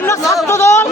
আমরা ছাত্র দল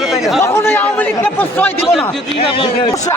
কখনোই আওয়ামী লীগকে প্রশ্রয় দিব না।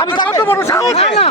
আমি কত বড় সাহস না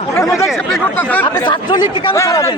আপনি ছাত্রলীগকে কেন ছাড়াবেন?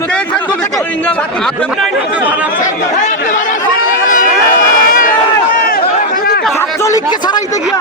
ছাত্রলীগকে ছাড়াইতে গিয়া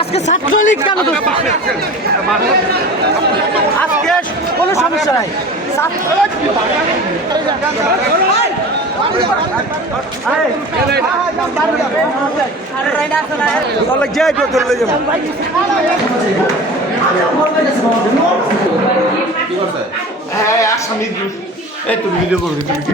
আজকে ছাত্রলীগ কেন? আজকে কোনো সমস্যা নাই।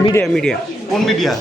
মিডিয়া মিডিয়া কোন মিডিয়া?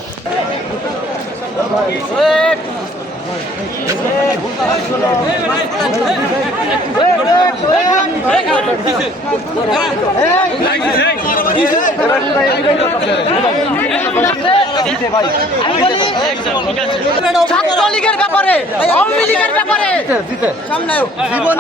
ছাত্রলীগের ব্যাপারে আওয়ামী লীগের ব্যাপারে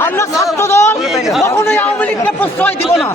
আমরা ছাত্র দল কখনোই আওয়ামী লীগকে প্রশ্রয় দিব না।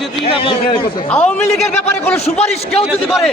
আওয়ামী লীগের ব্যাপারে কোনো সুপারিশ কেউ যদি করে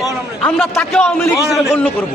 আমরা তাকেও আওয়ামী লীগ হিসেবে গণ্য করবো।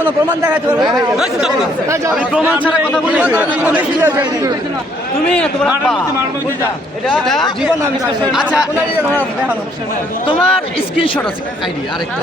কোনো প্রমাণ দেখাতে পারবো? আমি প্রমাণ ছাড়া কথা বলি। তুমি আচ্ছা, তোমার স্ক্রিনশট আছে আইডি আরেকটা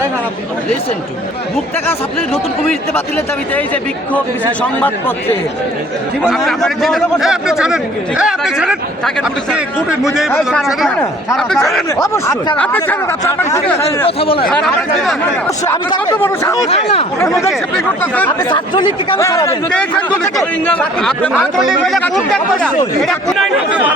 লিসেন টু মুক্তাকা ছাত্রলীগ নতুন কমিটিতে বাতিলের দাবিতে এই যে বিক্ষোভ মিছিল সংবাদপত্রে আমি কত বড় সাহস না আপনি ছাত্রলীগকে কেন ছাড়াবেন?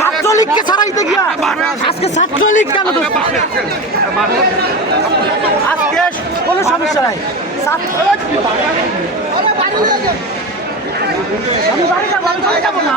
ছাত্রলীগকে ছাড়াইতে গিয়া আজকে ছাত্রলীগ কেন? আজকে কোনো সমস্যা নাই। আমি বাড়ি যাবো, আমি চলে যাবো না।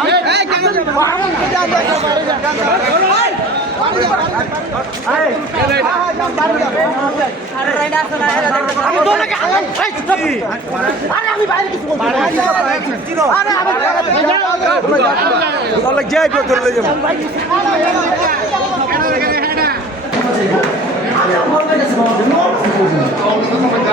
আমি বাইরে কিছু বলবো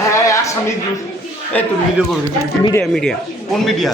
হ্যাঁ আসামি। এই তো ভিডিও করবি? মিডিয়া মিডিয়া কোন মিডিয়া?